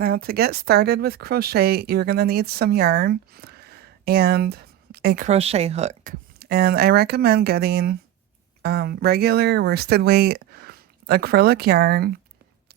Now to get started with crochet, you're going to need some yarn and a crochet hook. And I recommend getting regular worsted weight acrylic yarn.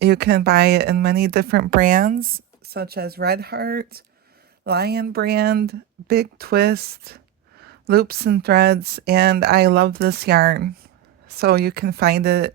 You can buy it in many different brands, such as Red Heart, Lion Brand, Big Twist, Loops and Threads, and I love this yarn. So you can find it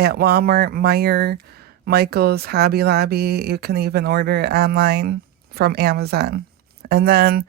at Walmart, Meijer, Michael's, Hobby Lobby. You can even order it online from Amazon. And then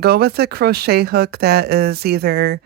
go with a crochet hook that is either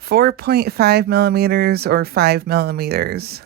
4.5 millimeters or 5 millimeters.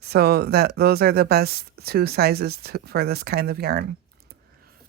So that those are the best two sizes for this kind of yarn.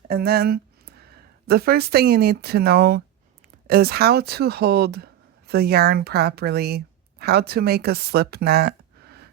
And then the first thing you need to know is how to hold the yarn properly, how to make a slip knot,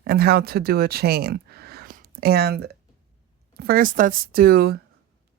and how to do a chain. And first, let's do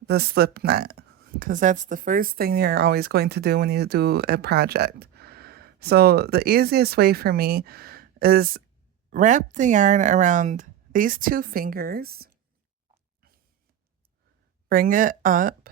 the slip knot, because that's the first thing you're always going to do when you do a project. So the easiest way for me is wrap the yarn around these two fingers, bring it up,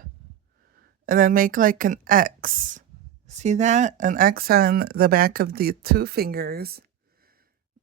and then make like an X. See that? An X on the back of the two fingers.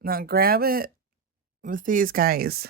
Now grab it with these guys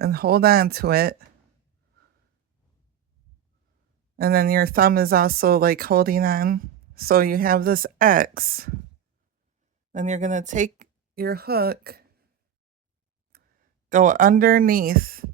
and hold on to it. And then your thumb is also like holding on. So you have this X. Then you're going to take your hook, go underneath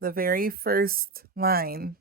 the very first line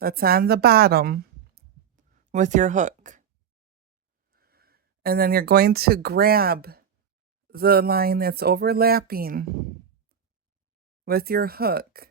that's on the bottom with your hook. And then you're going to grab the line that's overlapping with your hook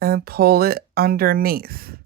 and pull it underneath.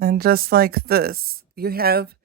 And just like this, you have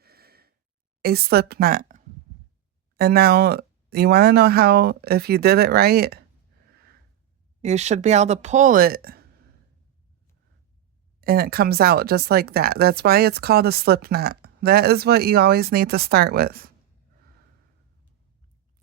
a slip knot. And now you want to know how, if you did it right, you should be able to pull it and it comes out just like that. That's why it's called a slip knot. That is what you always need to start with.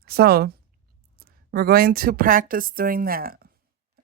So we're going to practice doing that.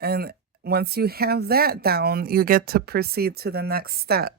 And once you have that down, you get to proceed to the next step.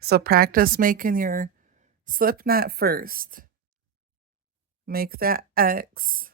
So practice making your slip knot first. Make that X.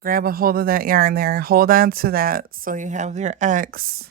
Grab a hold of that yarn there. Hold on to that so you have your X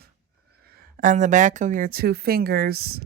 on the back of your two fingers.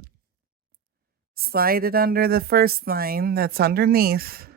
Slide it under the first line that's underneath.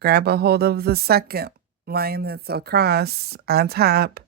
Grab a hold of the second line that's across on top.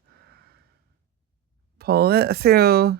Pull it through.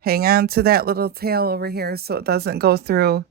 Hang on to that little tail over here so it doesn't go through.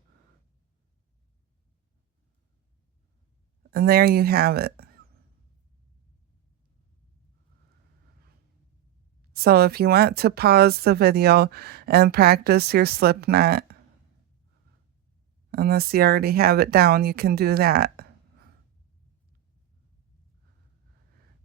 And there you have it. So if you want to pause the video and practice your slip knot, unless you already have it down, you can do that.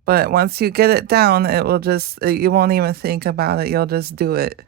But once you get it down, it will just, you won't even think about it. You'll just do it.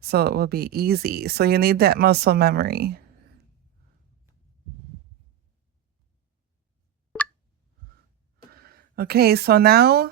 So it will be easy. So you need that muscle memory. Okay, so now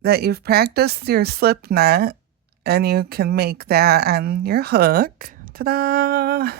that you've practiced your slip knot and you can make that on your hook, ta-da!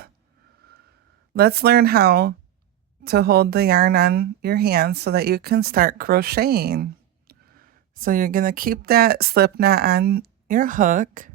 Let's learn how to hold the yarn on your hand so that you can start crocheting. So you're going to keep that slip knot on your hook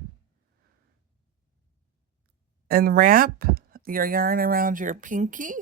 and wrap your yarn around your pinky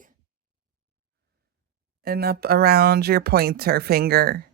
and up around your pointer finger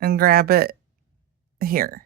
and grab it here.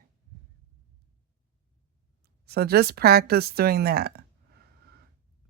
So just practice doing that.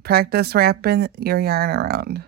Practice wrapping your yarn around.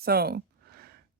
So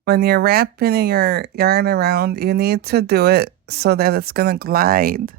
when you're wrapping your yarn around, you need to do it so that it's going to glide.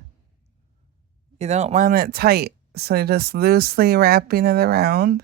You don't want it tight. So you're just loosely wrapping it around.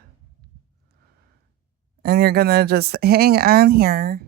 And you're going to just hang on here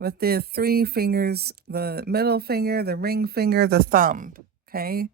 with the 3 fingers, the middle finger, the ring finger, the thumb. Okay.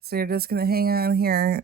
So you're just going to hang on here,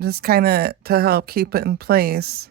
just kind of to help keep it in place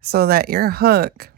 so that your hook,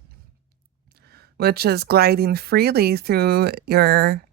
which is gliding freely through your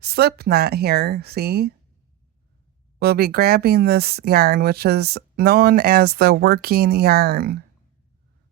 slip knot here, see, will be grabbing this yarn, which is known as the working yarn.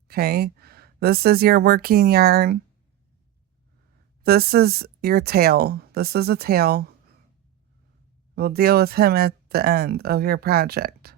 Okay. This is your working yarn. This is your tail. This is a tail. We'll deal with him at the end of your project.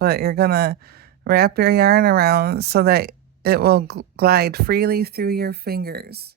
But you're going to wrap your yarn around so that it will glide freely through your fingers.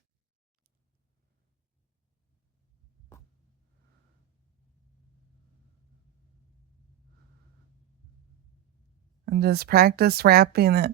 And just practice wrapping it.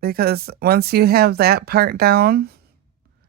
Because once you have that part down,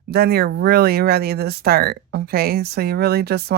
then you're really ready to start. Okay. So you really just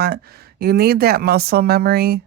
you need that muscle memory.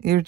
You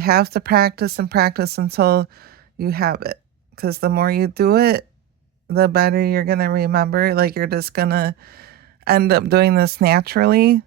have to practice and practice until you have it. Because the more you do it, the better you're going to remember. Like you're just going to end up doing this naturally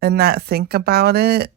and not think about it.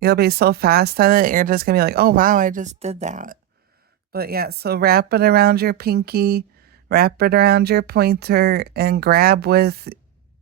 You'll be so fast at it, you're just going to be like, oh, wow, I just did that. But yeah, so wrap it around your pinky, wrap it around your pointer, and grab with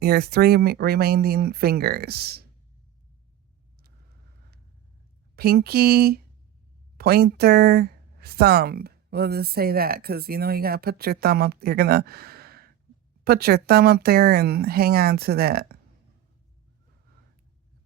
your 3 remaining fingers. Pinky, pointer, thumb. We'll just say that because you got to put your thumb up. You're going to put your thumb up there and hang on to that.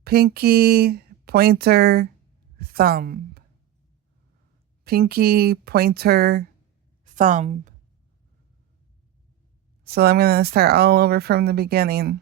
Pinky, pointer, thumb. Pinky, pointer, thumb. So I'm going to start all over from the beginning.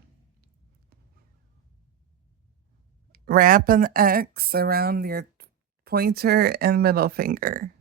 Wrap an X around your pointer and middle finger.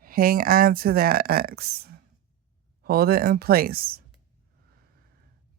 Hang on to that X. Hold it in place.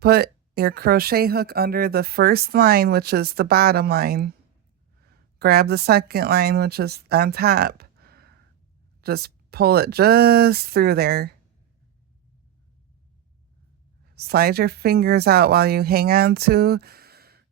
Put your crochet hook under the first line, which is the bottom line. Grab the second line, which is on top. Just pull it just through there. Slide your fingers out while you hang on to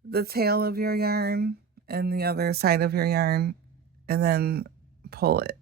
the tail of your yarn and the other side of your yarn, and then pull it.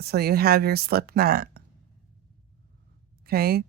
So you have your slip knot. Okay.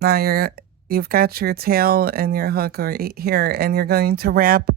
Now you've got your tail and your hook here, and you're going to wrap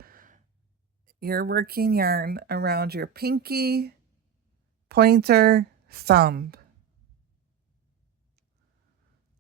your working yarn around your pinky, pointer, thumb.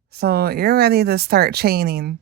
So you're ready to start chaining.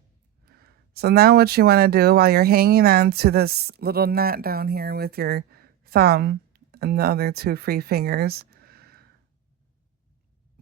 So now what you want to do while you're hanging on to this little knot down here with your thumb and the other 2 free fingers,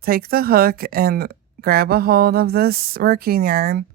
take the hook and grab a hold of this working yarn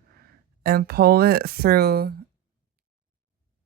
and pull it through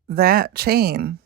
that chain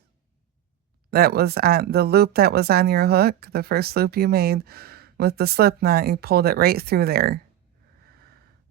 that was on the loop that was on your hook, the first loop you made with the slip knot. You pulled it right through there.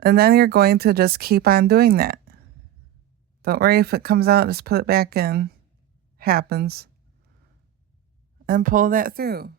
And then you're going to just keep on doing that. Don't worry if it comes out, just put it back in. Happens. And pull that through.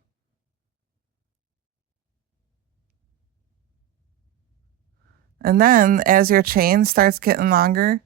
And then as your chain starts getting longer,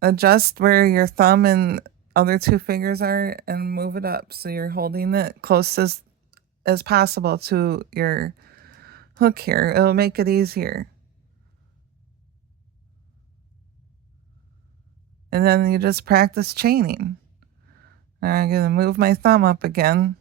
adjust where your thumb and other 2 fingers are and move it up so you're holding it close as possible to your hook here. It'll make it easier. And then you just practice chaining. I'm going to move my thumb up again.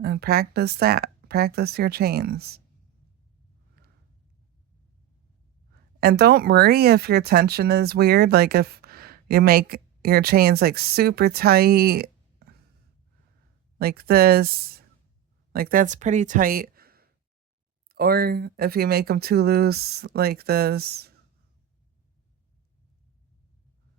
And practice that. Practice your chains. And don't worry if your tension is weird. Like if you make your chains like super tight, like this, Like that's pretty tight. Or if you make them too loose like this,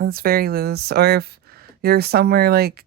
it's very loose. Or if you're somewhere like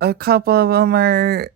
a couple of them are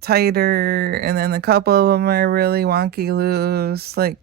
tighter and then a couple of them are really wonky loose. Like,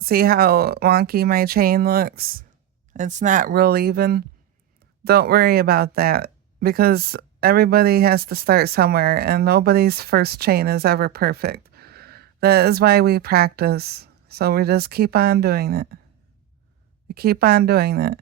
see how wonky my chain looks? It's not real even. Don't worry about that because everybody has to start somewhere and nobody's first chain is ever perfect. That is why we practice. So we just keep on doing it. We keep on doing it.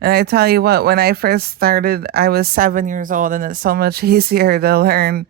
And I tell you what, when I first started, I was 7 years old, and it's so much easier to learn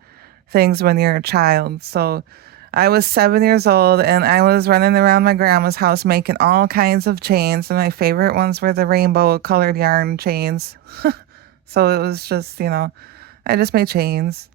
things when you're a child. So I was 7 years old, and I was running around my grandma's house making all kinds of chains. And my favorite ones were the rainbow colored yarn chains. So it was just, I just made chains.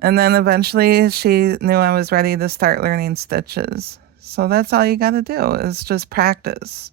And then eventually she knew I was ready to start learning stitches. So that's all you got to do is just practice.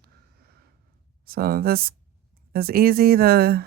So this is easy to,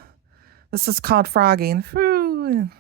this is called frogging. Whew.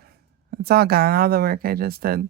It's all gone, all the work I just did.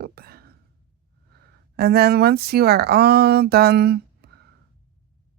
Oop. And then once you are all done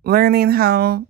learning how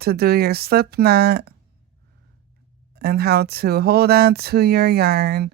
to do your slip knot and how to hold on to your yarn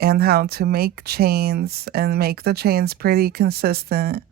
and how to make chains and make the chains pretty consistent,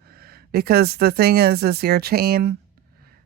because the thing is your chain,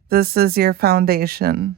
this is your foundation.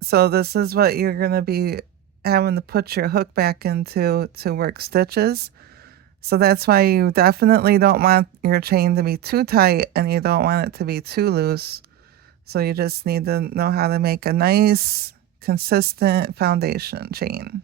So this is what you're going to be having to put your hook back into to work stitches. So that's why you definitely don't want your chain to be too tight and you don't want it to be too loose. So you just need to know how to make a nice, consistent foundation chain.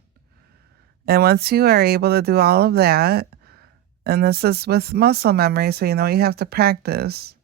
And once you are able to do all of that, and this is with muscle memory, so you have to practice,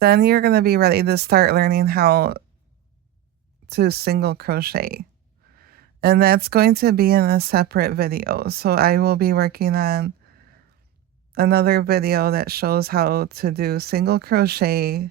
then you're going to be ready to start learning how to single crochet. And that's going to be in a separate video. So I will be working on another video that shows how to do single crochet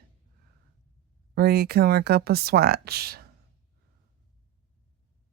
where you can work up a swatch.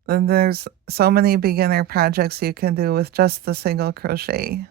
And there's so many beginner projects you can do with just the single crochet.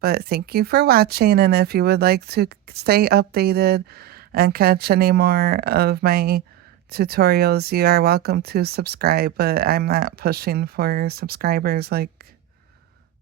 But thank you for watching, and if you would like to stay updated and catch any more of my tutorials, you are welcome to subscribe, but I'm not pushing for subscribers like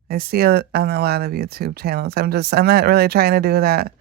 I see on a lot of YouTube channels. I'm not really trying to do that.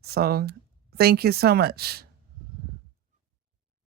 So thank you so much.